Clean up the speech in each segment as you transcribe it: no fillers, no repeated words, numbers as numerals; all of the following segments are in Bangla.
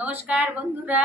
নমস্কার বন্ধুরা,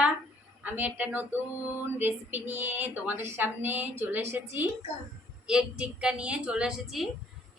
আমি একটা নতুন রেসিপি নিয়ে তোমাদের সামনে চলে এসেছি। এগ টিক্কা নিয়ে চলে এসেছি।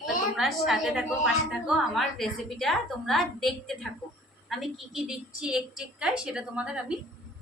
এবার তোমরা সাথে থাকো, পাশে থাকো, আমার রেসিপিটা তোমরা দেখতে থাকো। আমি কি কি দিচ্ছি এগ টিক্কায় সেটা তোমাদের আমি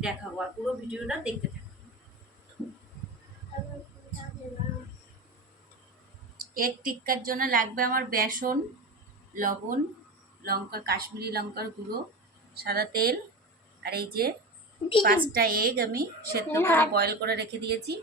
দেখাবো, আর পুরো ভিডিওটা দেখতে থাকো। এগ টিক্কার জন্য লাগবে আমার বেসন, লবণ, লঙ্কা, কাশ্মীরি লঙ্কার গুঁড়ো, সাদা তেল, আর এই যে 5টা এগ আমি সেদ্ধ করে বয়েল করে রেখে দিয়েছি,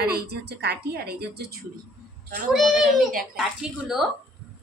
আর এই যে হচ্ছে কাঠি, আর এই যে হচ্ছে ছুরি। চলো তোমাদের আমি দেখাই। কাঠিগুলো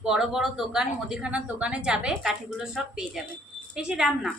বড় বড় দোকান, মুদিখানার দোকানে যাবে, কাঠিগুলো সব পেয়ে যাবে, বেশি দাম না,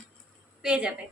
পেয়ে যাবে।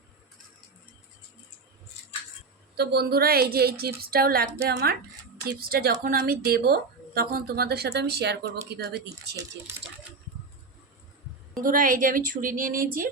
তো বন্ধুরা, এই যে এই চিপসটাও লাগবে আমার। চিপসটা যখন আমি দেব তখন তোমাদের সাথে আমি শেয়ার করব কিভাবে দিচ্ছি এই চিপসটা। বন্ধুরা, এই যে আমি ছুরি নিয়ে নিয়েছি,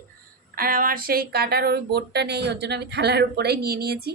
আর আমার সেই কাটার ওই বোর্ডটা নেই, ওর জন্য আমি থালার উপরেই নিয়ে নিয়েছি।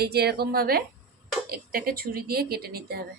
এই যে এরকমভাবে একটাকে ছুরি দিয়ে কেটে নিতে হবে।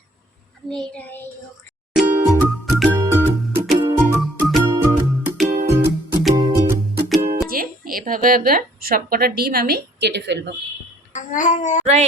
যে এভাবে সবকটা ডিম আমি কেটে ফেলবো।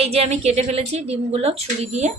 এই যে আমি কেটে ফেলেছি ডিমগুলো ছুরি দিয়ে,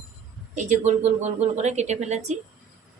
এই যে গোল গোল গোল গোল করে কেটে ফেলেছি।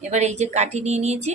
এবার এই যে কাঠি নিয়ে নিয়েছি,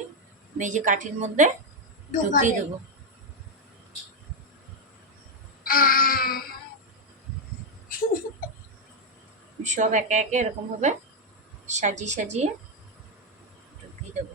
আমি এই যে কাঠির মধ্যে ঢুকিয়ে দেবো। সব একে একে এরকম ভাবে সাজিয়ে সাজিয়ে ঢুকিয়ে দেবো।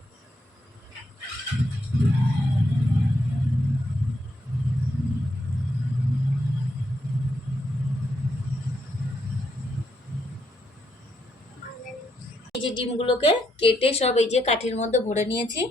এই যে ডিমগুলোকে কেটে সব এই যে কাঠির মধ্যে ভরে নিয়েছি,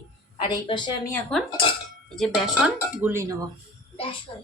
আর এই পাশে আমি এখন এই যে বেসন গুলিয়ে নেব। বেসন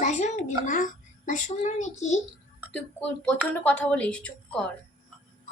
বেসন মা, বেসন মানে কি? তুই প্রচন্ড কথা বলিস, চুপ কর।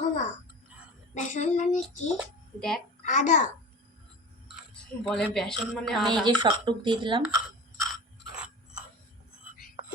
ও মা, বেসন মানে কি? দেখ, আদা বলে বেসন মানে আমি এই আদা। যে সবটুক দিয়ে দিলাম।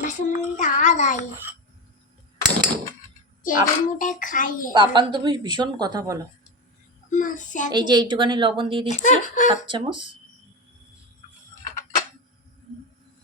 বেসন মানে আদাই, চেটে মুটে খাইয়ে। পাপান তুমি ভীষণ কথা বলো। মা এই যে এইটুখানি লবণ দিয়ে দিচ্ছি, হাফ চামচ,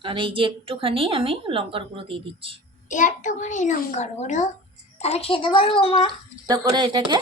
আর এই যে একটুখানি আমি লঙ্কার গুঁড়ো দিয়ে দিচ্ছি। একটুখানি লঙ্কার গুঁড়ো, তাহলে খেতে পারবো মা? তো করে এটাকে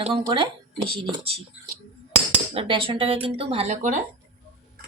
এরকম করে মিশিয়ে নিচ্ছি। এবার বেসনটাকে কিন্তু ভালো করে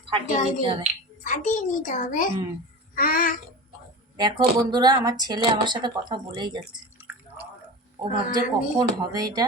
ফাটিয়ে নিতে হবে। ফাটিয়ে নিতে হবে। দেখো বন্ধুরা, আমার ছেলে আমার সাথে কথা বলেই যাচ্ছে, ও ভাবছে কখন হবে এটা।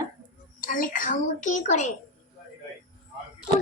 তাহলে খাবো কি করে?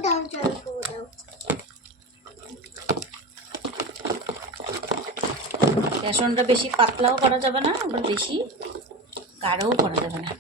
দাও চলো দাও। বেসনটা বেশি পাতলাও করা যাবে না, আবার বেশি গাঢ়ও করা যাবে না।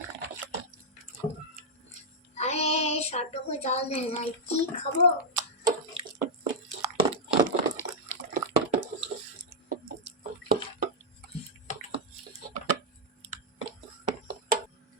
আরে সবটুকু জল দিয়ে যাই, কি খাবো?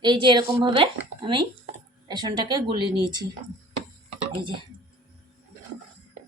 এই যে এরকম ভাবে আমি বেসনটাকে গুলিয়ে নিয়েছি। এই যে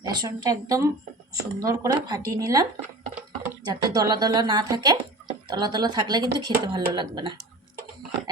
বেসনটা একদম সুন্দর করে ফাটিয়ে নিলাম, যাতে দলা দলা না থাকে। দলা দলা থাকলে কিন্তু খেতে ভালো লাগবে না।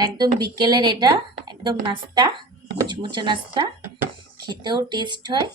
একদম বিকেলের এটা একদম নাস্তা, মুচমুচে নাস্তা, খেতেও টেস্ট হয়,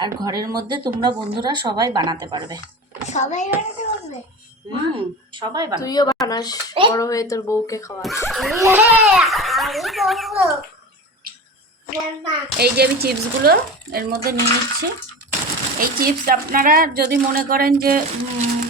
আর ঘরের মধ্যে তোমরা বন্ধুরা সবাই বানাতে পারবে। সবাই বানাতে পারবে? সবাই বানাবে। তুইও বানাস, বড় হয়ে তোর বউকে খাওয়াস। আমি বলবো। এই যে আমি চিপসগুলো এর মধ্যে নিয়ে নিচ্ছি। এই চিপস আপনারা যদি মনে করেন যে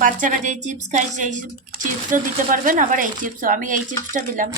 বাচ্চারা যেই চিপস খায় সেই চিপসও দিতে পারবেন, আবার এই চিপসও। আমি এই চিপসটা দিলাম,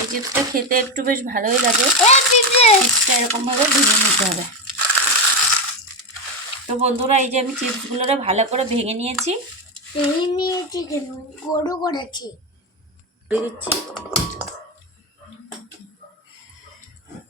এই চিপসটা খেতে একটু বেশ ভালোই লাগে। চিপসটা এরকমভাবে ভেঙে নিতে হবে। তো বন্ধুরা, এই যে আমি চিপসগুলোরে ভালো করে ভেঙে নিয়েছি। ভেঙে নিয়েছি কেন? গরু করেছি। দিচ্ছি।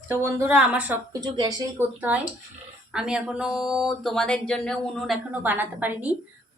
তো বন্ধুরা, আমার সব কিছু গ্যাসেই করতে হয়। আমি এখনও তোমাদের জন্য উনুন এখনও বানাতে পারিনি।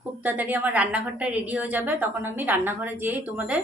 খুব তাড়াতাড়ি আমার রান্নাঘরটা রেডি হয়ে যাবে, তখন আমি রান্নাঘরে যেয়েই তোমাদের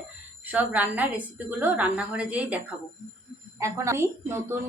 সব রান্নার রেসিপিগুলো রান্নাঘরে যেয়েই দেখাবো। এখন আমি নতুন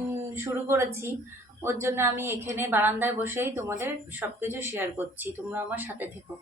শুরু করেছি, ওর জন্য আমি এখানে বারান্দায় বসেই তোমাদের সব কিছু শেয়ার করছি, তোমরা আমার সাথে থেকো।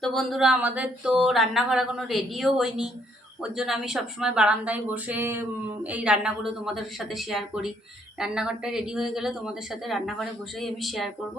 তো বন্ধুরা, আমাদের তো রান্নাঘর এখনো রেডিও হয়নি, ওর জন্য আমি সবসময় বারান্দায় বসে এই রান্নাগুলো তোমাদের সাথে শেয়ার করি। রান্নাঘরটা রেডি হয়ে গেলে তোমাদের সাথে রান্নাঘরে বসেই আমি শেয়ার করব।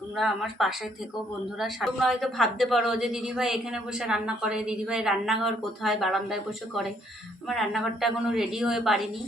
তোমরা আমার পাশে থেকো বন্ধুরা। তোমরা হয়তো ভাবতে পারো যে দিদিভাই এখানে বসে রান্না করে, দিদিভাই রান্নাঘর কোথায়, বারান্দায় বসে করে। আমার রান্নাঘরটা এখনও রেডি হয়ে পারিনি।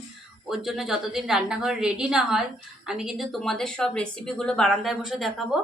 ওর জন্য যতদিন রান্নাঘর রেডি না হয় আমি কিন্তু তোমাদের সব রেসিপিগুলো বারান্দায় বসে দেখাবো।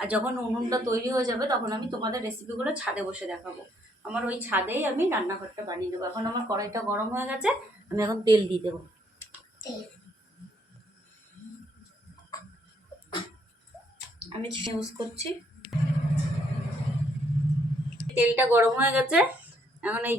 আর যখন উনুনটা তৈরি হয়ে যাবে তখন আমি তোমাদের রেসিপিগুলো ছাদে বসে দেখাবো। আমার ওই ছাদেই আমি রান্নাঘরটা বানিয়ে দেবো। এখন আমার কড়াইটা গরম হয়ে গেছে, আমি এখন তেল দিয়ে দেবো। আমি ইউজ করছি। তেলটা গরম হয়ে গেছে। এখন এই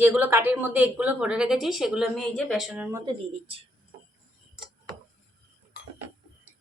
যেগুলো কাঠির মধ্যে এগুলো ভরে রেখেছি সেগুলো আমি এই যে বেসনের মধ্যে দিয়ে দিচ্ছি।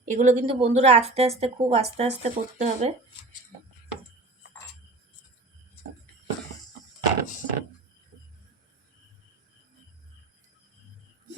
এগুলো কিন্তু বন্ধুরা আস্তে আস্তে, খুব আস্তে আস্তে করতে হবে।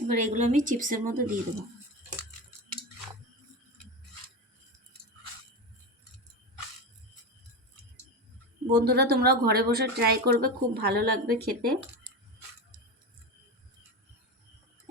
এবার এগুলো আমি চিপসের মধ্যে দিয়ে দেবো। বন্ধুরা তোমরা ঘরে বসে ট্রাই করবে, খুব ভালো লাগবে খেতে।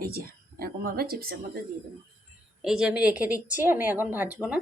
এই যে এরকমভাবে চিপসের মধ্যে দিয়ে দেবো। এই যে আমি রেখে দিচ্ছি, আমি এখন ভাজবো না,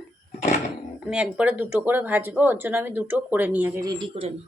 আমি একবারে দুটো করে ভাজবো। ওর জন্য আমি দুটো করে নিই, আগে রেডি করে নিই।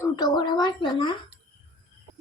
দুটো করে ভাজবে না?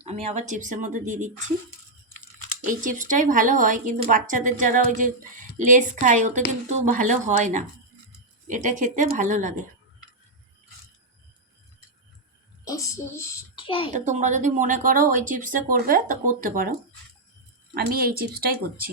আমি আবার চিপসের মধ্যে দিয়ে দিচ্ছি। এই চিপসটাই ভালো হয়, কিন্তু বাচ্চাদের যারা ওই যে লেস খায় ওতে কিন্তু ভালো হয় না। এটা খেতে ভালো লাগে। তো তোমরা যদি মনে করো ওই চিপসে করবে তা করতে পারো, আমি এই চিপসটাই করছি।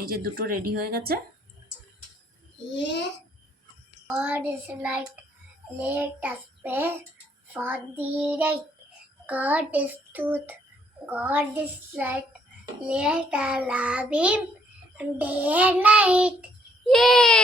এই যে দুটো রেডি হয়ে গেছে। God is like, let us pray for the right. God is truth, God is right. Let us love Him day and night. Yay!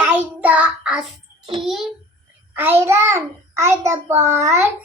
Like the asking, I run, I the bird,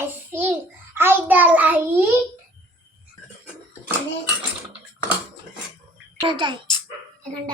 I sing, I the light.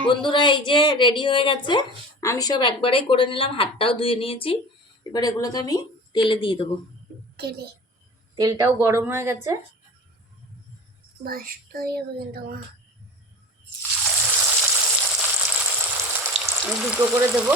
বন্ধুরা এই যে রেডি হয়ে গেছে, আমি সব একবারেই করে নিলাম, হাতটাও ধুয়ে নিয়েছি। এবার এগুলোকে আমি তেলে দিয়ে দেবো। তেলটাও গরম হয়ে গেছে। আমি দুটো করে দেবো।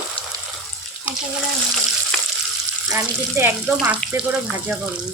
আমি কিন্তু একদম আস্তে করে ভাজা করবো।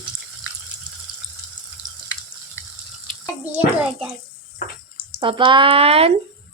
পাপান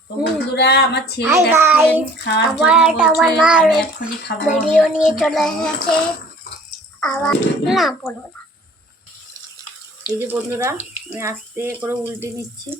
তো বন্ধুরা আমার ছেলে যাচ্ছেন খাওয়ার জন্য, বলছে আমি এক্ষুনি খাবো। ভিডিও নিয়ে চলে এসেছে আবার না পড়ো না। এই যে বন্ধুরা আমি আস্তে করে উল্টে নিচ্ছি।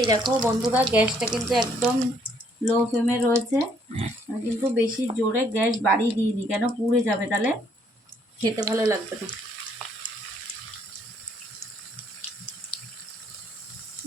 এই দেখো বন্ধুরা গ্যাসটা কিন্তু একদম লো ফ্লেমে রয়েছে। আমি কিন্তু বেশি জোরে গ্যাস বাড়িয়ে দিইনি, কেন পুড়ে যাবে, তাহলে খেতে ভালো লাগবে না।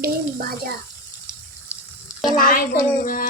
ডিম ভাজা বন্ধুরা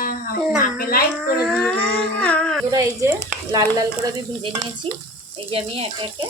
আমাকে লাইক করে দিও। বন্ধুরা এই যে লাল লাল করে আমি ভেজে নিয়েছি। এই যে আমি একে একে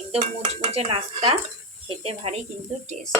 একদম মুচমুচে নাস্তা, খেতে ভারী কিন্তু টেস্ট।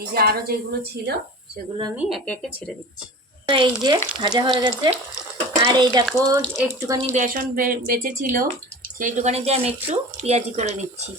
এই যে আরো যেগুলো ছিল সেগুলো আমি একে একে ছেড়ে দিচ্ছি। তো এই যে ভাজা হয়ে গেছে। আর এই দেখো একটুখানি বেসন বেঁচে ছিল, সেইটুখানি দিয়ে আমি একটু পেঁয়াজি করে নিচ্ছি।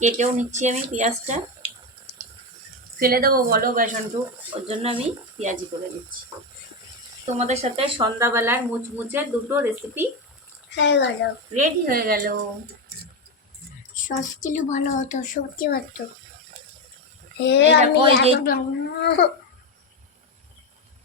কেটেও নিচ্ছি আমি পেঁয়াজটা, ফেলে দেবো বলো বেসনটু, ওর জন্য আমি পেঁয়াজি করে নিচ্ছি। তোমাদের সাথে সন্ধ্যাবেলার মুচমুচে দুটো রেসিপি রেডি হয়ে গেল। সস কিলো ভালো হতো, সত্যি পারতো।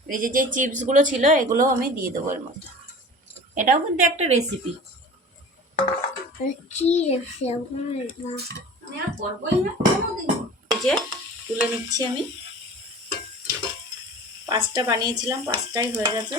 এই যে চিপসগুলো ছিল এগুলো আমি দিয়ে দেবো এর মধ্যে। এটাও কিন্তু একটা রেসিপি। কি রেসিপি আমি আর করবোই না কোনোদিন। এই যে তুলে নিচ্ছি আমি। 5টা বানিয়েছিলাম, 5টাই হয়ে গেছে।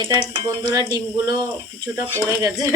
এটা বন্ধুরা ডিমগুলো কিছুটা পড়ে গেছে,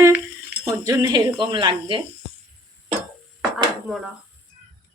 ওর জন্য এরকম লাগছে।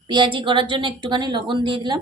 পেঁয়াজি করার জন্য একটুখানি লবণ দিয়ে দিলাম।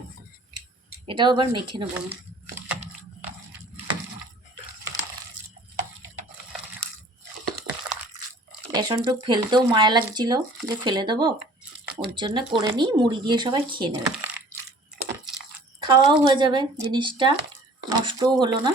এটাও আবার মেখে নেবো। বেসনটুক ফেলতেও মায়া লাগছিল যে ফেলে দেবো, ওর জন্য করে নিই, মুড়ি দিয়ে সবাই খেয়ে নেবে। খাওয়াও হয়ে যাবে, জিনিসটা নষ্টও হলো না।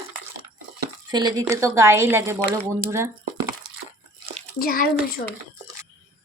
ফেলে দিতে তো গায়েই লাগে বলো বন্ধুরা। ঝাল ভীষণ।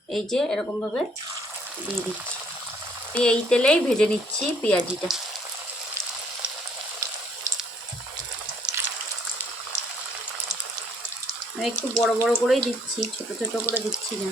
এই যে এরকমভাবে দিয়ে দিচ্ছি, এই তেলেই ভেজে নিচ্ছি পেঁয়াজিটা। আমি একটু বড় বড় করেই দিচ্ছি, ছোট ছোট করে দিচ্ছি না।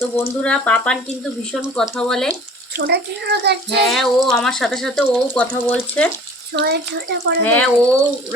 তো বন্ধুরা পাপান কিন্তু ভীষণ কথা বলে। ছোট ছোট করছে। হ্যাঁ, ও আমার সাথে সাথে ও কথা বলছে। ছোট ছোট করে। হ্যাঁ, ও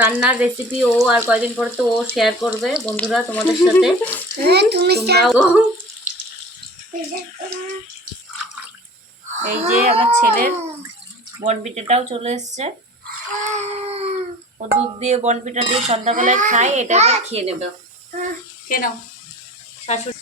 রান্নার রেসিপি ও আর কয়দিন পরে তো ও শেয়ার করবে বন্ধুরা তোমাদের সাথে। হ্যাঁ, তুমি তোমরাও। এই যে আমার ছেলের বনপিঠাটাও চলে এসছে। ও দুধ দিয়ে বনপিঠা দিয়ে সন্ধ্যাবেলায় খায়, এটা এবার খেয়ে নেবে। খেয়ে নাও।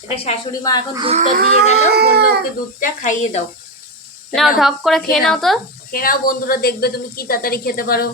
এটা শাশুড়ি মা এখন দুধটা দিয়ে গেল, বললো ওকে দুধটা খাইয়ে দাও। নাও ঢক করে খেয়ে নাও তো। খেয়ে নাও বন্ধুরা, দেখবে তুমি কি তাড়াতাড়ি খেতে পারো।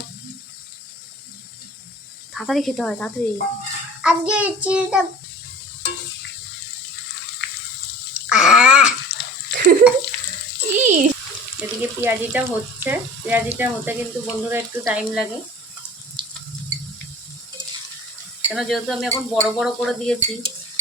তাড়াতাড়ি খেতে হয়, তাড়াতাড়ি। আজকে চিড়িটা এদিকে পেঁয়াজিটা হচ্ছে, পেঁয়াজিটা হতে কিন্তু বন্ধুরা একটু টাইম লাগে, কেন যেহেতু আমি এখন বড় বড় করে দিয়েছি,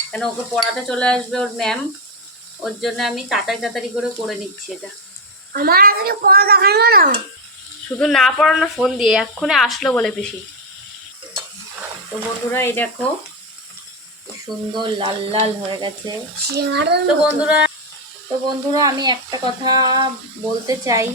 কেন ওকে পড়াতে চলে আসবে ওর ম্যাম, ওর জন্য আমি তাড়াতাড়ি করে নিচ্ছি এটা। আমার আজকে পড়া দেখানো না, শুধু না পড়ানো ফোন দিয়ে এক্ষুনি আসলো বলে পিসি। তো বন্ধুরা এই দেখো সুন্দর লাল লাল হয়ে গেছে। সিঙ্গাড়ার তো বন্ধুরা আমি একটা কথা বলতে চাই,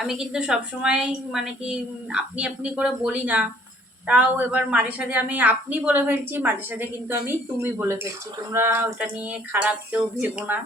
আমি কিন্তু সবসময় মানে কি আপনি আপনি করে বলি না, তাও এবার মাঝে সাঝে আমি আপনি বলে ফেলছি, মাঝে সাঝে কিন্তু আমি তুমি বলে ফেলছি। তোমরা ওটা নিয়ে খারাপ কেউ ভেবো না,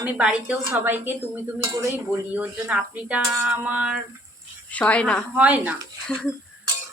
আমি বাড়িতেও সবাইকে তুমি তুমি করেই বলি, ওর জন্য আপনিটা আমার হয় না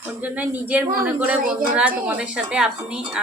ওর জন্য নিজের মনে করে বন্ধুরা তোমাদের সাথে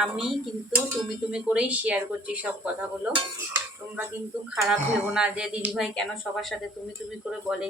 আমি কিন্তু তুমি তুমি করেই শেয়ার করছি সব কথাগুলো। তোমরা কিন্তু খারাপ ভেবো না যে দিদিভাই কেন সবার সাথে তুমি তুমি করে বলে।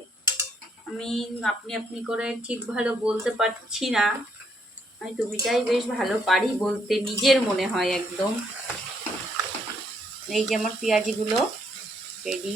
আমি আপনি আপনি করে ঠিক ভালো বলতে পারছি না, আমি তুমিটাই বেশ ভালো পারি বলতে, নিজের মনে হয় একদম। এই যে আমার পেঁয়াজিগুলো রেডি,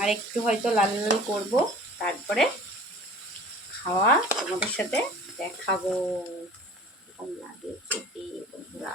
আর একটু হয়তো লাল লাল করবো, তারপরে খাওয়া তোমাদের সাথে দেখাবো কেমন লাগে খেতে বন্ধুরা।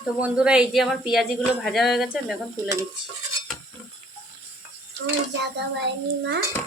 তো বন্ধুরা এই যে আমার পেঁয়াজিগুলো ভাজা হয়ে গেছে, আমি এখন তুলে নিচ্ছি।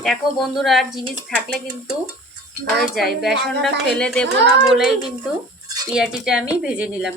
দেখো বন্ধুরা আর জিনিস থাকলে কিন্তু হয়ে যায়, বেসনটা ফেলে দেবো না বলেই কিন্তু পেঁয়াজিটা আমি ভেজে নিলাম।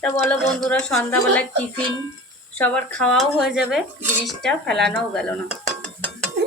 তা বলো বন্ধুরা, সন্ধ্যাবেলার টিফিন সবার খাওয়াও হয়ে যাবে, জিনিসটা ফেলানোও গেল না।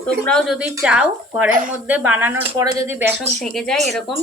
তোমরাও যদি চাও ঘরের মধ্যে বানানোর পরে যদি বেসন থেকে যায় এরকম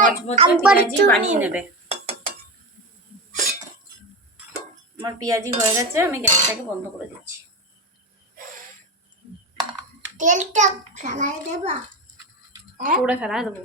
মচমচে পেঁয়াজি বানিয়ে নেবে। আমার পেঁয়াজি হয়ে গেছে, আমি গ্যাসটাকে বন্ধ করে দিচ্ছি। তেলটা ফেলাই দেবা? পুরো ফেলা দেবো।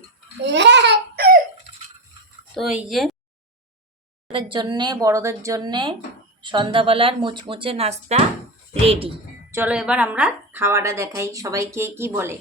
তো এই যে জন্যে বড়দের জন্যে সন্ধ্যাবেলার মুচমুচে নাস্তা রেডি। চলো এবার আমরা খাওয়াটা দেখাই সবাইকে কি বলে।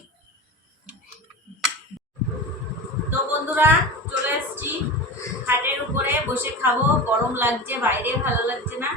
তো বন্ধুরা চলে এসছি খাটের উপরে, বসে খাবো, গরম লাগছে বাইরে, ভালো লাগছে না,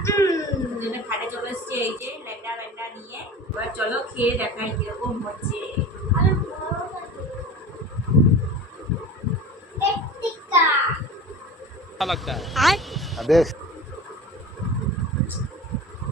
ওই জন্য খাটে চলে এসছি। এই যে ল্যান্ডা ব্যান্ডা নিয়ে এবার চলো খেয়ে দেখাই কিরকম হচ্ছে।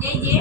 এই যে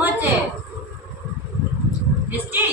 হচ্ছে টেস্টি,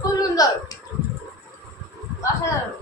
খুব সুন্দর, অসাধারণ।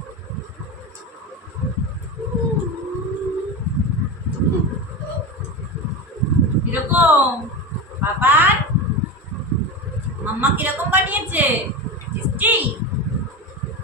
কিরকম বাবা মাম্মা কিরকম বানিয়েছে, টেস্টি?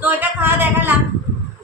তো এটা খাওয়া দেখালাম।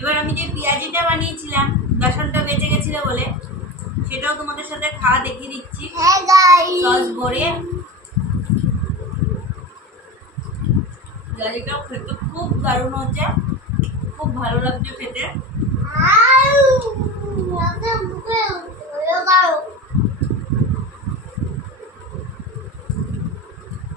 এবার আমি যে পেঁয়াজিটা বানিয়েছিলাম বেসনটা বেঁচে গেছিল বলে, সেটাও তোমাদের সাথে খাওয়া দেখিয়ে দিচ্ছি। সস ভরে পেঁয়াজিটাও খেতে খুব দারুণ হচ্ছে, খুব ভালো লাগছে খেতে।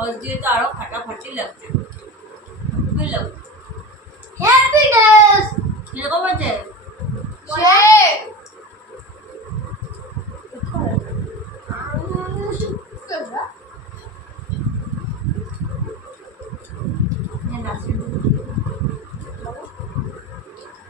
সস দিয়ে তো আরো ফাটাফাটি লাগছে, বুঝলো? হ্যাপিনেস কিরকম আছে?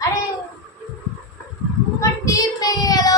আরে আমার টিপ ভেঙে গেল।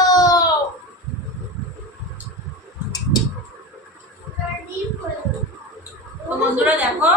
তো বন্ধুরা দেখো,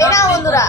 এই নাও বন্ধুরা।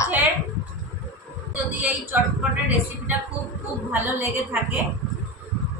যদি এই চটপটের রেসিপিটা খুব খুব ভালো লেগে থাকে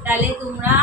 তাহলে তোমরা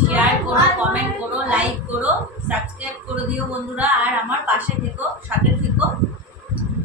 শেয়ার করো, কমেন্ট করো, লাইক করো, সাবস্ক্রাইব করে দিও বন্ধুরা, আর আমার পাশে থেকো, সাথে থেকো।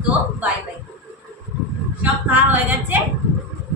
তো বাই বাই, সব খাওয়া হয়ে গেছে।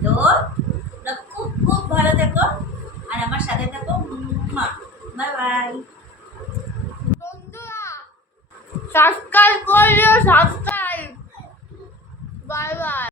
তো তোমরা খুব খুব ভালো থেকো আর আমার সাথে থেকো। Bye bye. বন্ধুরা সাবস্ক্রাইব করে দিও, সাবস্ক্রাইব। Bye bye.